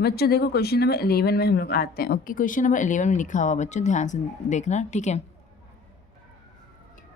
बच्चों देखो question number 11 में हम लोग आते हैं। ओके, क्वेश्चन नंबर 11 में लिखा हुआ बच्चों ध्यान से देखना, ठीक है।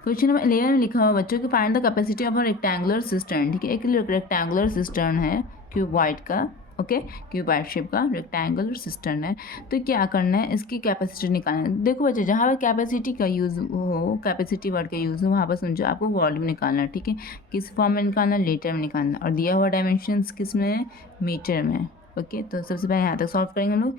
क्वेश्चन नंबर 11 में लिखा हुआ बच्चों कि find the capacity of a rectangular cistern, ठीक है। एक रेक्टेंगुलर सिस्टर्न है क्यूब वाइट का, ओके, क्यूब वाइट शेप का रेक्टेंगुलर सिस्टर्न है। तो क्या करना है, इसकी कैपेसिटी निकालना है। देखो बच्चों जहाँ पर कैपेसिटी का यूज़ हो, कैपेसिटी वर्ड का यूज़ हो, वहाँ पर समझो आपको वॉल्यूम निकालना है, ठीक है। किस फॉर्म में निकालना, लीटर में निकालना, और दिया हुआ डायमेंशंस किस में है, मीटर में। ओके, तो सबसे पहले यहाँ तक सॉल्व करेंगे हम लोग।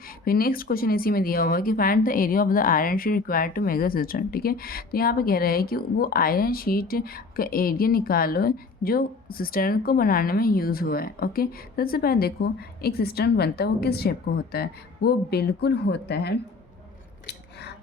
फिर नेक्स्ट क्वेश्चन इसी में दिया हुआ है कि find the area of the iron sheet required to make the system, ठीक है। तो यहाँ पे कह रहा है कि वो आयरन शीट का एरिया निकालो जो सिस्टर्न को बनाने में यूज़ हुआ है। ओके, सबसे पहले देखो एक सिस्टर्न बनता है वो किस शेप का होता है, वो बिल्कुल होता है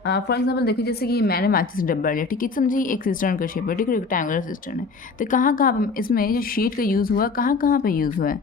फॉर एग्जाम्पल देखिए जैसे कि मैंने माचिस डब्बा लिया, ठीक है, समझिए एक सिस्टर्न का शेप है, ठीक है, रेक्टेंगुलर सिस्टर्न है। तो कहाँ कहाँ इसमें जो शीट का यूज़ हुआ, कहाँ कहाँ पे यूज़ हुआ है,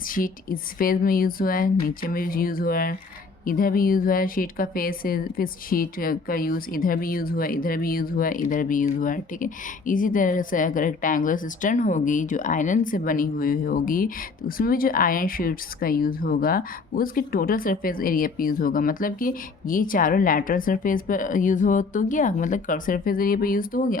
शीट इस फेज में यूज़ हुआ है, नीचे में यूज़ हुआ है, इधर भी यूज़ हुआ है शीट का फेस है, फिर शीट का यूज़ इधर भी यूज़ हुआ है, इधर भी यूज़ हुआ है, इधर भी यूज़ हुआ है, ठीक है। इसी तरह से अगर रेक्टेंगुलर सिस्टर्न होगी जो आयरन से बनी हुई होगी तो उसमें भी जो आयरन शीट्स का यूज़ होगा वो उसके टोटल सरफेस एरिया पे यूज़ होगा। मतलब कि ये चारों लैटरल सरफेस पर यूज़ हो तो गया, मतलब कर्व सरफेस एरिया पे यूज़ तो हो गया,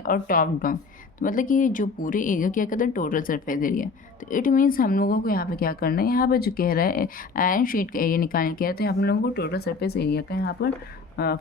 और टॉप डाउन तो मतलब कि जो पूरे एरिया क्या कहते हैं टोटल सरफेस एरिया। तो इट मीन्स हम लोगों को यहाँ पे क्या करना है, यहाँ पर जो कह रहा है आयरन शीट का एरिया निकालने कह रहा है, तो हम लोगों को टोटल सरफेस एरिया का यहाँ पर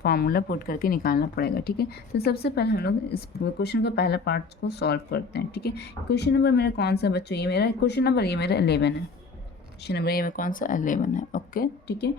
फार्मूला पुट करके निकालना पड़ेगा, ठीक है। तो सबसे पहले हम लोग इस क्वेश्चन का पहला पार्ट को सॉल्व करते हैं, ठीक है। क्वेश्चन नंबर मेरा कौन सा बच्चों, ये मेरा क्वेश्चन नंबर ये मेरा 11 है, क्वेश्चन नंबर ये में कौन सा 11 है। ओके, ठीक है।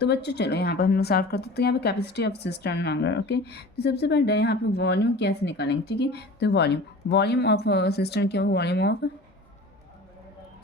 तो बच्चों चलो यहाँ पर हम लोग सॉल्व करते हैं। तो यहाँ पे कैपेसिटी ऑफ सिस्टर्न मांग रहा है। ओके, तो सबसे पहले यहाँ पे वॉल्यूम कैसे निकालेंगे, ठीक है। तो वॉल्यूम ऑफ सिस्टर्न क्या होगा, वॉल्यूम ऑफ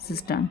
सिस्टम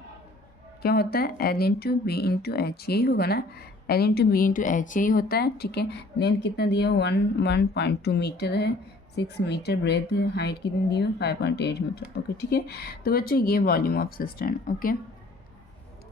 क्या होता है, L into B into H, यही होगा ना, L into B into H यही होता है, ठीक है। लेंथ कितना दिया, 1.2 मीटर है, 6 मीटर ब्रेथ है, हाइट कितनी दी है 5.8 मीटर। ओके, ठीक है। तो बच्चों ये वॉल्यूम ऑफ सिस्टम, ओके,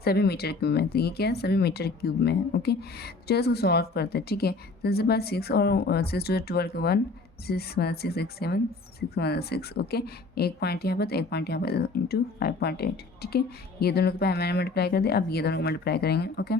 सभी मीटर क्यूब में, तो ये क्या है सभी मीटर क्यूब में है। ओके, तो चलो इसको सॉल्व करते हैं, ठीक है। तो इसके बाद 6 और 6 टू 12 के 1, 6 1 6 6 7 6 1 6, ओके, एक पॉइंट यहाँ पर तो एक पॉइंट यहाँ पर इंटू 5.8, ठीक है। ये दोनों के पास मैंने मल्टीप्लाई कर दिया, अब ये दोनों को मल्टीप्लाई करेंगे। ओके,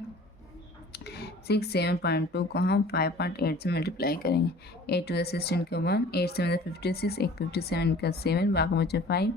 7.2 को हम 5.8 से मल्टीप्लाई करेंगे, 8 टू 16 के 1, 8 7 56, एक 57 का 7, बाकी बचे 5,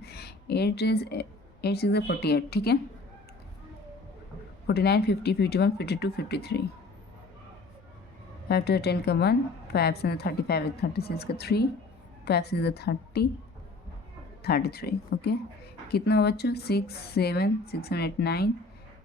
8 6 48, ठीक है। 49 50 51 52 53, 5 to the 10 का 1, 5 से 35, 36 का 3, 5 से 30 33। ओके, कितना हुआ बच्चों, 6 7 6 7 8 9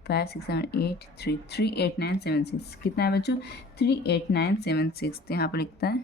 5 6 7 8 3 3 8 9 7 6, कितना है बच्चों 3 8 9 7 6। तो यहाँ पर लिखता है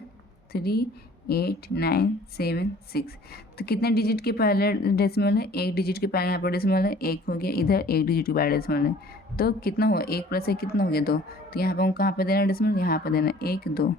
3 8 9 7 6। तो कितने डिजिट के पहले डेसिमल है, एक डिजिट के पहले यहाँ पर डेसिमल है, एक हो गया, इधर एक डिजिट के पहले डेसिमल है, तो कितना हुआ, 1 प्लस 1 कितना हो गया 2। तो यहाँ पर हम कहाँ पर देना डेसिमल, यहाँ पर देना 1 2,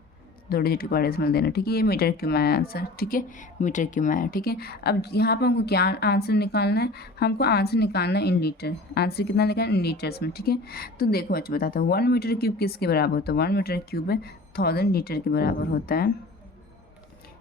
2 डिजिट के बाद डेसिमल देना, ठीक है। ये मीटर क्यूब में आया आंसर, ठीक है, मीटर क्यूब में आया, ठीक है। अब यहाँ पर हमको क्या आंसर निकालना है, हमको आंसर निकालना है इन लीटर, आंसर कितना निकालना इन लीटर्स में, ठीक है। तो देखो बच्चे बताता हूँ 1 मीटर क्यूब किसके बराबर होता है, 1 मीटर क्यूब है 1000 लीटर के बराबर होता है।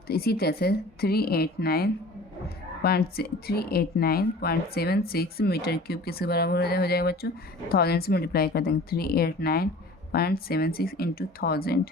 तो इसी तरह से 389.76 मीटर क्यूब किसके बराबर हो जाएगा बच्चों, 1000 से मल्टीप्लाई कर देंगे, 389.76 इंटू 1000।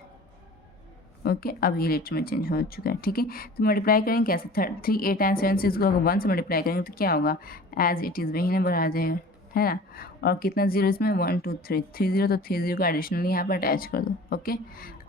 ओके, अब ये लीटर में चेंज हो चुका है, ठीक है। तो मल्टीप्लाई करेंगे कैसे, 38976 को अगर 1 से मल्टीप्लाई करेंगे तो क्या होगा, एज इट इज़ वही नंबर आ जाएगा, है ना। और कितना जीरो इसमें 1 2 3 3 जीरो, तो 3 जीरो का एडिशनल यहाँ पर अटैच कर दो। ओके,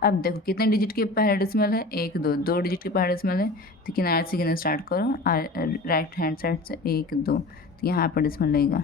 अब देखो कितने डिजिट के पहले डेसिमल है, 1 2, 2 डिजिट के पहले डेसिमल है, तो किनारे से गिनना स्टार्ट करो, राइट हैंड साइड से 1 2, तो यहाँ पर डेसिमल लगेगा।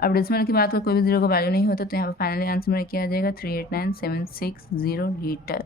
अब डेसिमल की बात का कोई भी जीरो का वैल्यू नहीं होता, तो यहाँ पर फाइनली आंसर में क्या आ जाएगा 389.760 लीटर,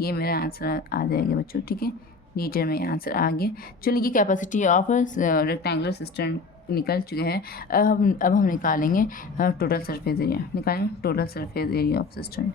ये मेरा आंसर आ जाएगा बच्चों, ठीक है। लीटर में आंसर आ गया। चलिए ये कैपेसिटी ऑफ रेक्टेंगुलर सिस्टम निकल चुके हैं। अब हम निकालेंगे टोटल सरफेस एरिया, निकालेंगे total surface area of system,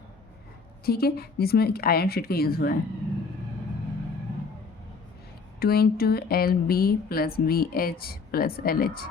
ठीक है, जिसमें आयरन शीट का यूज़ हुआ है। 2 into L B plus B H plus L H,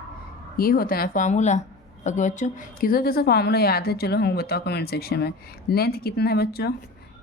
ये होता है ना फार्मूला। ओके बच्चों, किसका फार्मूला याद है, चलो हम बताओ कमेंट सेक्शन में। लेंथ कितना है बच्चों,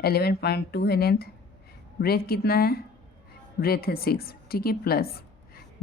11.2 है लेंथ, ब्रेथ कितना है, ब्रेथ है 6, ठीक है, प्लस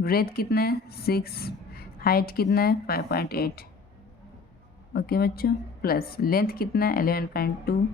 ब्रेथ कितना है 6, हाइट कितना है 5.8। ओके बच्चों, प्लस लेंथ कितना है 11.2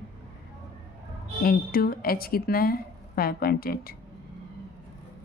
इंटू एच कितना है 5.8।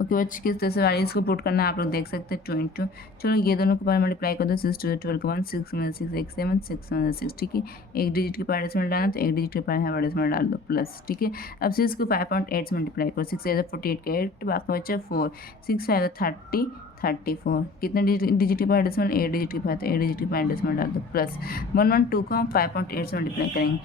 ओके बच्चे, किस तरह से वैल्यूज़ को पुट करना है आप लोग देख सकते हैं 2 इंटू, चलो ये दोनों के बारे में मल्टीप्लाई कर दो, 6 टू 12 का 1, 6 में 6 एक 7, 6 में 6, ठीक है। एक डिजिट के पार डेसिमल डालना तो एक डिजिट के पार यहाँ डेसिमल डाल दो प्लस, ठीक है। अब 6 को 5.8 से मल्टीप्लाई करो, 6 है 48 का 8, बाकी बच्चा 4, 6 5 30, 34, कितने डिजिट के पार डेसिमल 8 डिजिट के पार, तो 8 डिजिट के पार डेसिमल डाल दो प्लस 112 को हम 5.8 से मल्टीप्लाई करेंगे,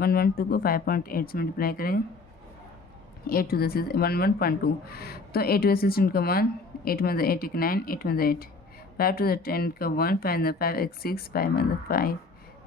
112 को 5.8 से मल्टीप्लाई करेंगे, 8 to the 6 11.2, तो 8 to the 16 का 1, 8 में 8 एक 9, 8 में 8, 5 to the 10 का 1, 5 में 5 एक 6, 5 में 5,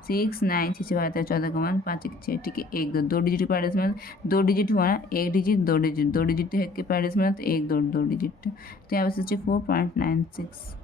6 9 6 बात है 14 का 1, 5 एक 6, ठीक है। एक दो डिजिट के पार्ट में 2 डिजिट हुआ ना, एक डिजिट 2 डिजिट, 2 डिजिट है के पार्ट में तो एक 2 डिजिट, तो यहाँ पर 64.96।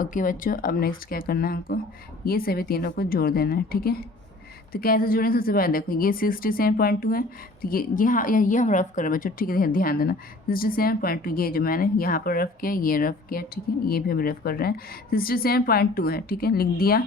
ओके बच्चों, अब नेक्स्ट क्या करना है हमको, ये सभी तीनों को जोड़ देना है, ठीक है। तो कैसे जोड़ेंगे, सबसे पहले देखो ये 67.2 है, तो ये हम रफ कर रहे बच्चों, ठीक है, ध्यान देना 67.2, ये जो मैंने यहाँ पर रफ किया, ये रफ किया, ठीक है, ये भी हम रफ कर रहे हैं, 67.2 है, ठीक है, लिख दिया।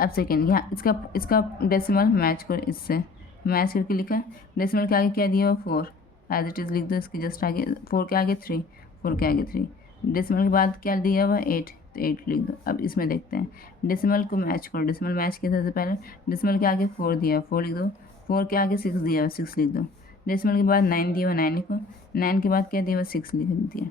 अब सेकेंड यहाँ इसका डेसिमल मैच कर, इससे मैच करके लिखा है, डेसिमल के आगे क्या दिया हुआ 4, एज इट इज़ लिख दो, इसके जस्ट आगे 4 के आगे 3, 4 के आगे 3, डेसिमल के बाद क्या दिया हुआ 8, तो 8 लिख दो। अब इसमें देखते हैं डेसिमल को मैच करो, डेसिमल मैच किया सबसे पहले, डेसिमल के आगे 4 दिया, 4 लिख दो, 4 के आगे 6 दिया हुआ, 6 लिख दो, डेसिमल के बाद 9 दिया हुआ, 9 लिखो, 9 के बाद क्या दिया हुआ 6 लिख दिया,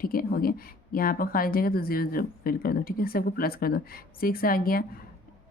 ठीक है, हो गया। यहाँ पर खाली जगह तो 0 0 फिल कर दो, ठीक है, सबको प्लस कर दो, 6 आ गया,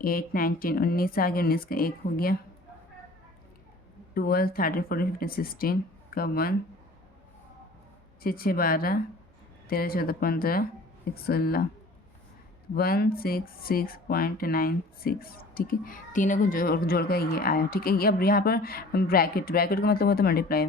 8 9 10 19 आ गया, 19 का 1 हो गया, 12 13 14 15 16 का 1, 6 6 12 13 14 15 16 166.96, ठीक है। तीनों को जोड़कर ये आया, ठीक है। ये अब यहाँ पर ब्रैकेट का मतलब होता है मल्टीप्लाई,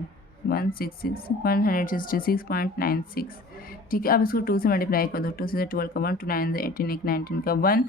166.96, ठीक है। अब इसको 2 से मल्टीप्लाई कर दो, 2 से 12 का 1, 2 9 18 एक 19 का 1,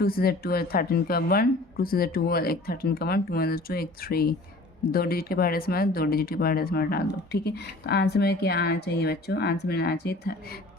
2 से 12 13 का 1, 2 से 12 एक 13 का 1, 2 में 2 एक 3, 2 डिजिट के पार्ट डेसिमल, 2 डिजिट के पार्ट डेसिमल डाल दो, ठीक है। तो आंसर में क्या आना चाहिए बच्चों, आंसर में आना चाहिए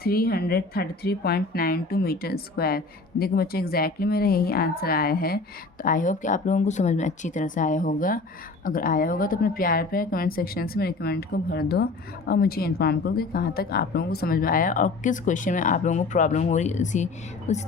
333.92 मीटर स्क्वायर। देखो बच्चों, एग्जैक्टली मेरा यही आंसर आया है। तो आई होप कि आप लोगों को समझ में अच्छी तरह से आया होगा। अगर आया होगा तो अपने प्यार पे कमेंट सेक्शन से मेरे कमेंट को भर दो और मुझे इन्फॉर्म करो कि कहाँ तक आप लोगों को समझ में आया और किस क्वेश्चन में आप लोगों को प्रॉब्लम हो रही है। उसी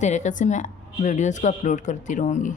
तरीके से मैं वीडियोज़ को अपलोड करती रहूँगी।